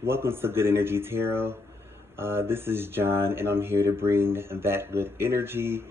Welcome to Good Energy Tarot. This is John, and I'm here to bring that good energy.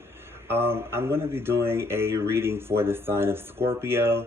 I'm going to be doing a reading for the sign of Scorpio.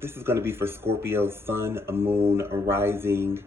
This is going to be for Scorpio, Sun, Moon, Rising.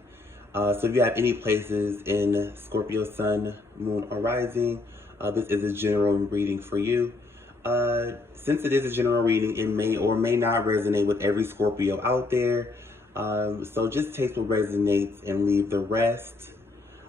So if you have any places in Scorpio, Sun, Moon, or Rising, this is a general reading for you. Since it is a general reading, it may or may not resonate with every Scorpio out there. So just take what resonates and leave the rest.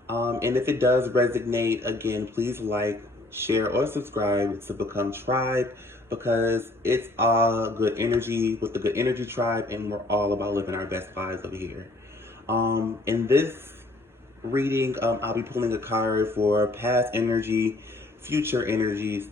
And if it does resonate, again, please like, share, or subscribe to become tribe, because it's all good energy with the Good Energy Tribe, and we're all about living our best lives over here. In this reading, I'll be pulling a card for past energy, future energies,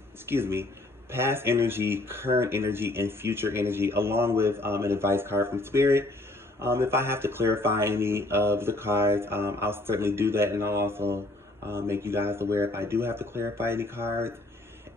past energy, current energy, and future energy, along with an advice card from Spirit. If I have to clarify any of the cards, I'll certainly do that, and I'll also make you guys aware if I do have to clarify any cards.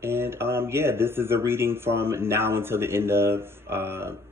And yeah, this is a reading from now until the end of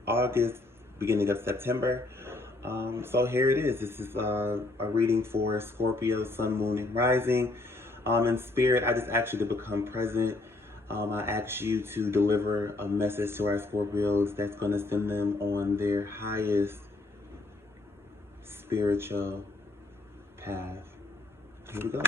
August, beginning of September. So here it is. This is a reading for Scorpio, Sun, Moon, and Rising. In Spirit, I just ask you to become present. I ask you to deliver a message to our Scorpios that's going to send them on their highest spiritual path. Here we go.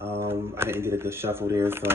I didn't get a good shuffle there, so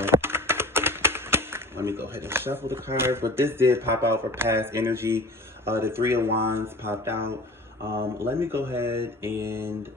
let me go ahead and shuffle the cards. But this did pop out for past energy. The Three of Wands popped out. Let me go ahead and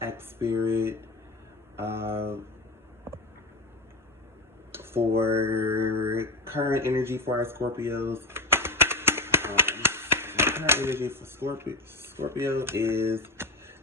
ask Spirit for current energy for our Scorpios. Current energy for Scorpio is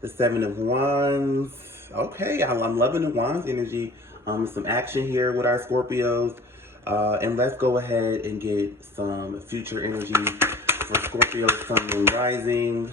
the Seven of Wands. Okay, I'm loving the Wands energy. Some action here with our Scorpios. And let's go ahead and get some future energy for Scorpio, Sun, Moon, Rising.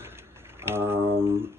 Sun,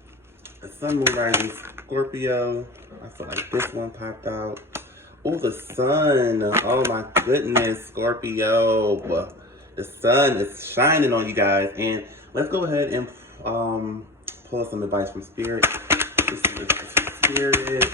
Moon, Rising, Scorpio. I feel like this one popped out. Oh, the Sun. Oh my goodness, Scorpio. The sun is shining on you guys. And let's go ahead and pull some advice from Spirit. This is Spirit.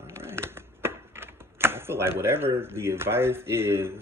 All right. I feel like whatever the advice is,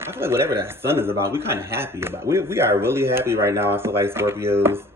I feel like whatever that sun is about, we're kind of happy about. We are really happy right now. I feel like Scorpios,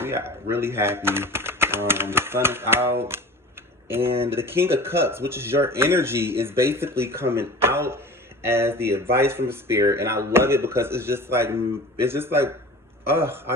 we are really happy. The sun is out. And the King of Cups, which is your energy, is basically coming out as the advice from the Spirit. And I love it because it's just like, I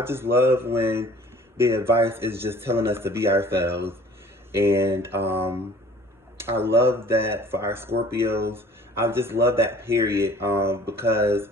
just love when the advice is just telling us to be ourselves. And I love that for our Scorpios. I just love that period, because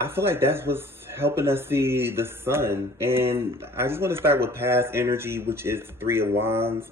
I feel like that's what's helping us see the sun. And I just want to start with past energy, which is Three of Wands.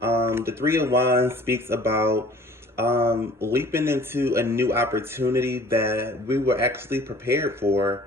The Three of Wands speaks about leaping into a new opportunity that we were actually prepared for.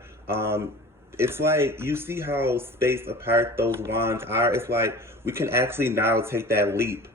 It's like, you see how spaced apart those wands are? It's like we can actually now take that leap,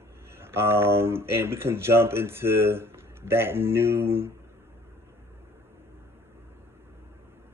and we can jump into that new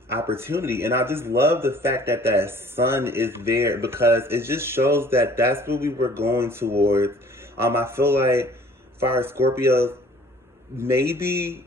opportunity. And I just love the fact that that sun is there, because it just shows that that's what we were going towards. I feel like for our Scorpios, maybe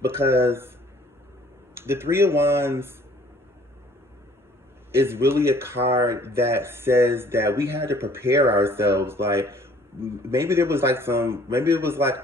because the Three of Wands is really a card that says that we had to prepare ourselves. Like, maybe it was like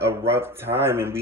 a rough time, and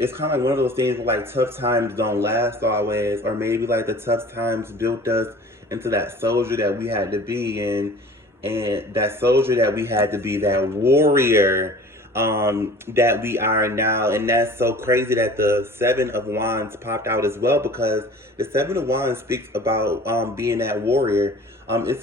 it's kind of like one of those things where like tough times don't last always, or maybe like the tough times built us into that soldier that we had to be, and that soldier that we had to be, that warrior that we are now. And that's so crazy that the Seven of Wands popped out as well, because the Seven of Wands speaks about being that warrior. It's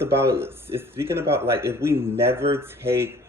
speaking about, like, if we never take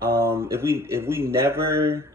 if we never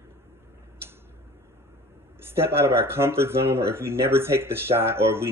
step out of our comfort zone, or if we never take the shot, or if we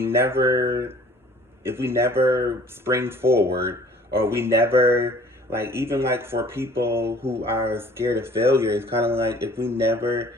never spring forward, or we never, like, even like for people who are scared of failure, it's kind of like if we never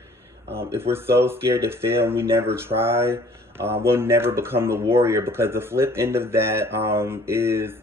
If we're so scared to fail and we never try, we'll never become the warrior, because the flip end of that is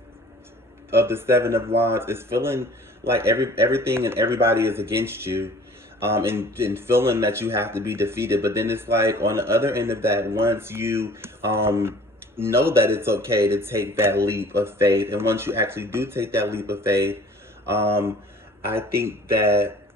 of the Seven of Wands is feeling like everything and everybody is against you, and feeling that you have to be defeated. But then it's like on the other end of that, once you know that it's okay to take that leap of faith, and once you actually do take that leap of faith, I think that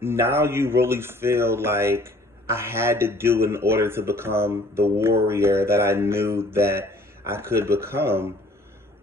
now you really feel like I had to do in order to become the warrior that I knew that I could become.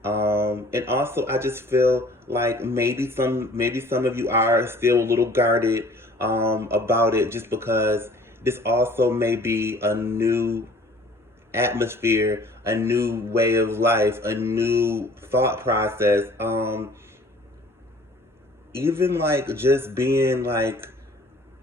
And also, I just feel like maybe some of you are still a little guarded about it, just because this also may be a new atmosphere, a new way of life, a new thought process. Even like just being like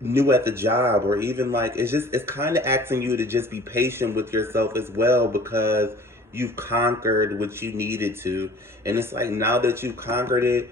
new at the job, or even like it's kind of asking you to just be patient with yourself as well, because you've conquered what you needed to. And it's like, now that you've conquered it,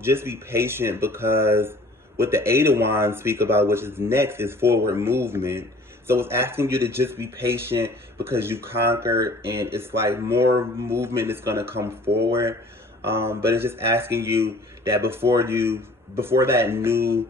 just be patient, because what the Eight of Wands speak about, which is next, is forward movement. So it's asking you to just be patient because you conquered, and it's like more movement is going to come forward. But it's just asking you that before that new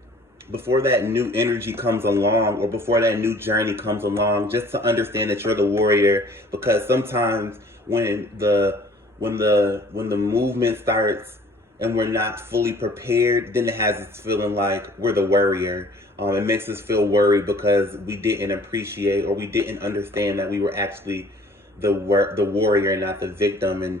energy comes along, or before that new journey comes along, just to understand that you're the warrior. Because sometimes when the movement starts and we're not fully prepared, then it has us feeling like we're the warrior. It makes us feel worried because we didn't appreciate, or we didn't understand that we were actually the warrior, not the victim. And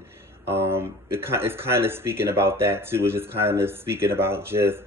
it's kind of speaking about that too. It's just kind of speaking about just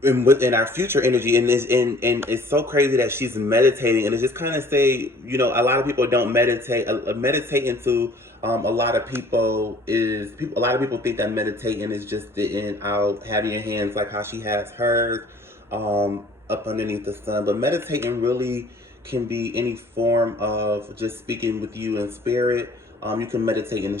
within our future energy. And it's so crazy that she's meditating, and it's just kind of say, a lot of people don't meditate. Meditating to a lot of people think that meditating is just sitting out, having your hands like how she has hers up underneath the sun. But meditating really can be any form of just speaking with you in spirit. You can meditate in the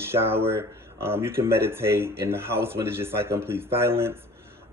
shower. You can meditate in the house when it's just like complete silence.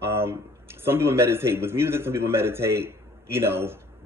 Some people meditate with music. Some people meditate,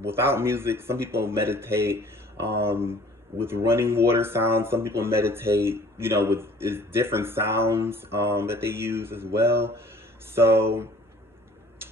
without music. Some people meditate with running water sounds. Some people meditate, with different sounds that they use as well. So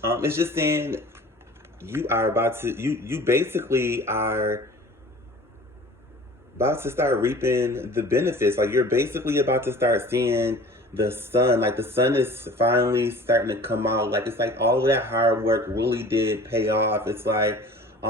it's just saying you are you basically are about to start reaping the benefits. Like, you're basically about to start seeing the sun. Like, the sun is finally starting to come out. Like, it's like all of that hard work really did pay off. It's like, we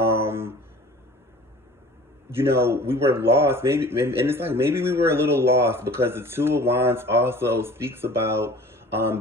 were lost. And it's like maybe we were a little lost, because the Two of Wands also speaks about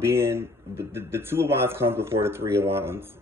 being the Two of Wands comes before the Three of Wands.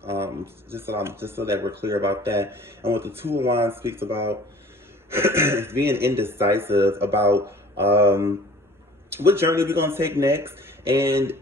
Just so that we're clear about that. And what the Two of Wands speaks about is being indecisive about what journey we're gonna take next. And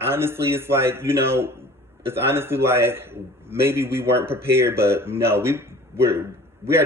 honestly, it's like, it's honestly like maybe we weren't prepared, but no, we are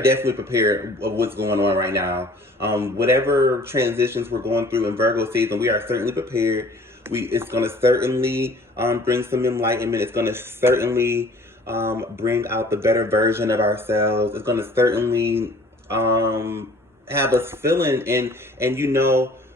definitely prepared of what's going on right now. Whatever transitions we're going through in Virgo season, we are certainly prepared. It's going to certainly bring some enlightenment. It's going to certainly bring out the better version of ourselves. It's going to certainly have us feeling, and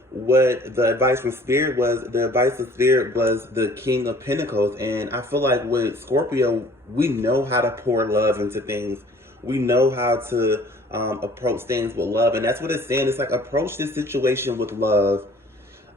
what the advice from Spirit was. The advice of Spirit was the King of Pentacles. And I feel like with Scorpio, we know how to pour love into things. We know how to approach things with love. And that's what it's saying. It's like, approach this situation with love.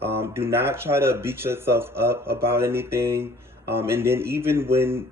Do not try to beat yourself up about anything. And then even when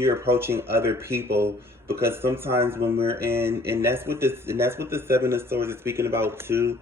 you're approaching other people, because sometimes when we're and that's what the Seven of Swords is speaking about too.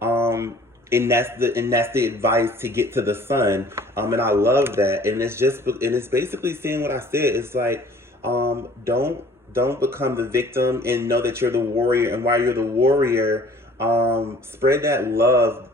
And that's the advice to get to the sun. And I love that. And it's basically saying what I said. It's like, don't become the victim, and know that you're the warrior. And while you're the warrior, spread that love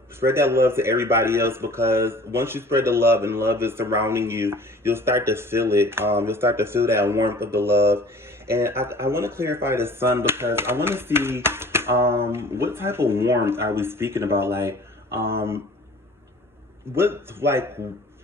to everybody else, because once you spread the love and love is surrounding you, you'll start to feel it. You'll start to feel that warmth of the love. And I want to clarify the sun, because I want to see what type of warmth are we speaking about? Like,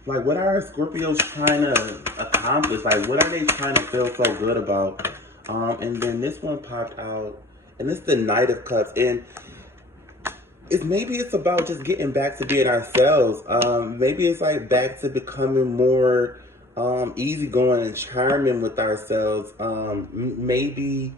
Like, what are Scorpios trying to accomplish? Like, what are they trying to feel so good about? And then this one popped out, and it's the Knight of Cups, and maybe it's about just getting back to being ourselves. Maybe it's like back to becoming more easygoing and charming with ourselves. Maybe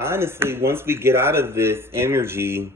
honestly, once we get out of this energy,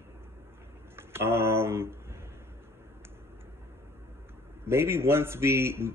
um, maybe once we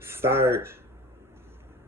start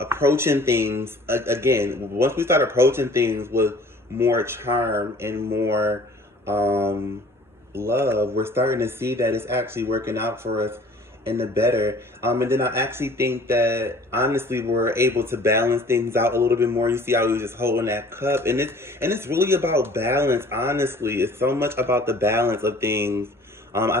approaching things again, once we start approaching things with more charm and more love, we're starting to see that it's actually working out for us in the better. And then I actually think that honestly we're able to balance things out a little bit more. You see how we were just holding that cup, and it's really about balance. Honestly, it's so much about the balance of things. I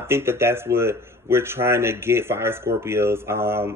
think that that's what we're trying to get for our Scorpios.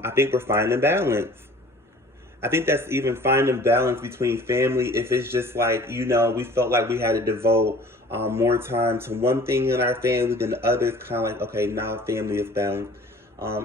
I think we're finding balance. I think that's even finding balance between family. If it's just like, we felt like we had to devote more time to one thing in our family than the other, it's kind of like, okay, now family is balanced.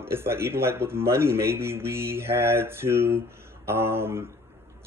It's like, even like with money, maybe we had to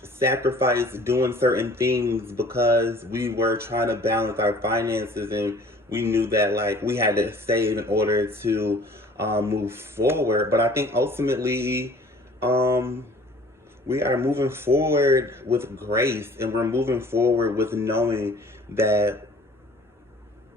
sacrifice doing certain things because we were trying to balance our finances, and we knew that like we had to save in order to move forward. But I think ultimately, we are moving forward with grace, and we're moving forward with knowing that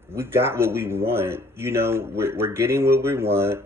we got what we want. We're getting what we want.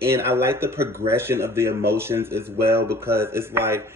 And I like the progression of the emotions as well, because it's like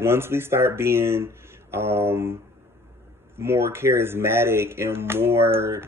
once we start being more charismatic and more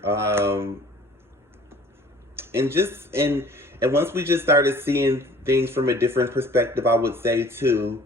and once we just started seeing things from a different perspective, I would say too,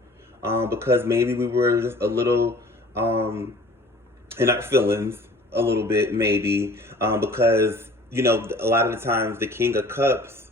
because maybe we were just a little in our feelings a little bit, maybe, because a lot of the times the King of Cups,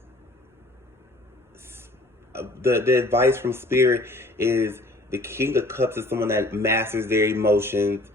the advice from Spirit is the King of Cups is someone that masters their emotions.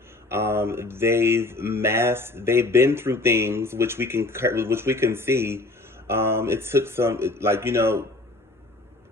They've been through things which we can see. It took some, like,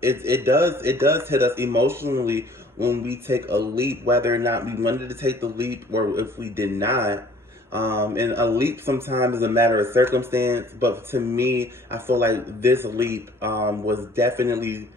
it does hit us emotionally when we take a leap, whether or not we wanted to take the leap or if we did not. And a leap sometimes is a matter of circumstance, but to me, I feel like this leap was definitely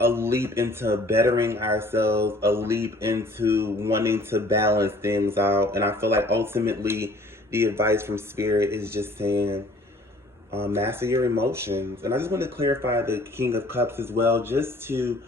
a leap into bettering ourselves, a leap into wanting to balance things out. And I feel like ultimately the advice from Spirit is just saying, master your emotions. And I just want to clarify the King of Cups as well, just to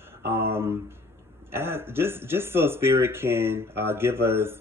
just so Spirit can give us,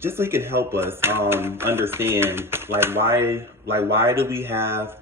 just so he can help us understand why do we have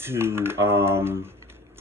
to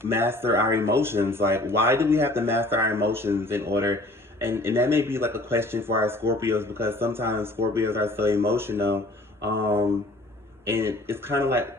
master our emotions? Like, why do we have to master our emotions in order? And that may be like a question for our Scorpios, because sometimes Scorpios are so emotional. And it's kind of like,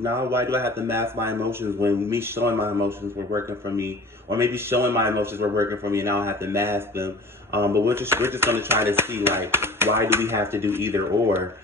now why do I have to mask my emotions when me showing my emotions were working for me? Or maybe showing my emotions were working for me and now I have to mask them. But we're just going to try to see, like, why do we have to do either or?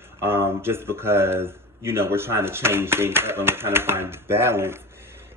Just because, we're trying to change things up and we're trying to find balance.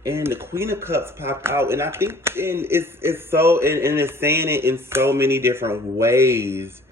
And the Queen of Cups popped out, and I think it's so, and it's saying it in so many different ways.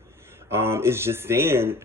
It's just saying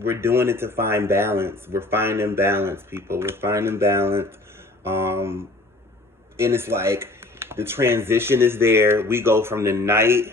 we're doing it to find balance. We're finding balance, people. We're finding balance. And it's like the transition is there. We go from the Knight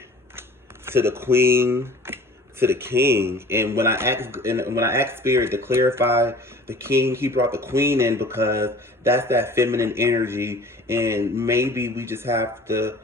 to the Queen to the King. And when I asked Spirit to clarify the King, he brought the Queen in because that's that feminine energy, and maybe we just have to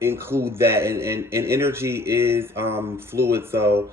include that. And energy is fluid, so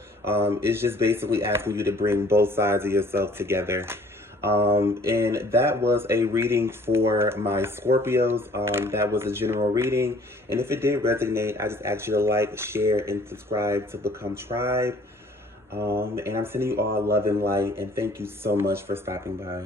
it's just basically asking you to bring both sides of yourself together. And that was a reading for my Scorpios. That was a general reading. And if it did resonate, I just ask you to like, share, and subscribe to become Tribe. And I'm sending you all love and light. And thank you so much for stopping by.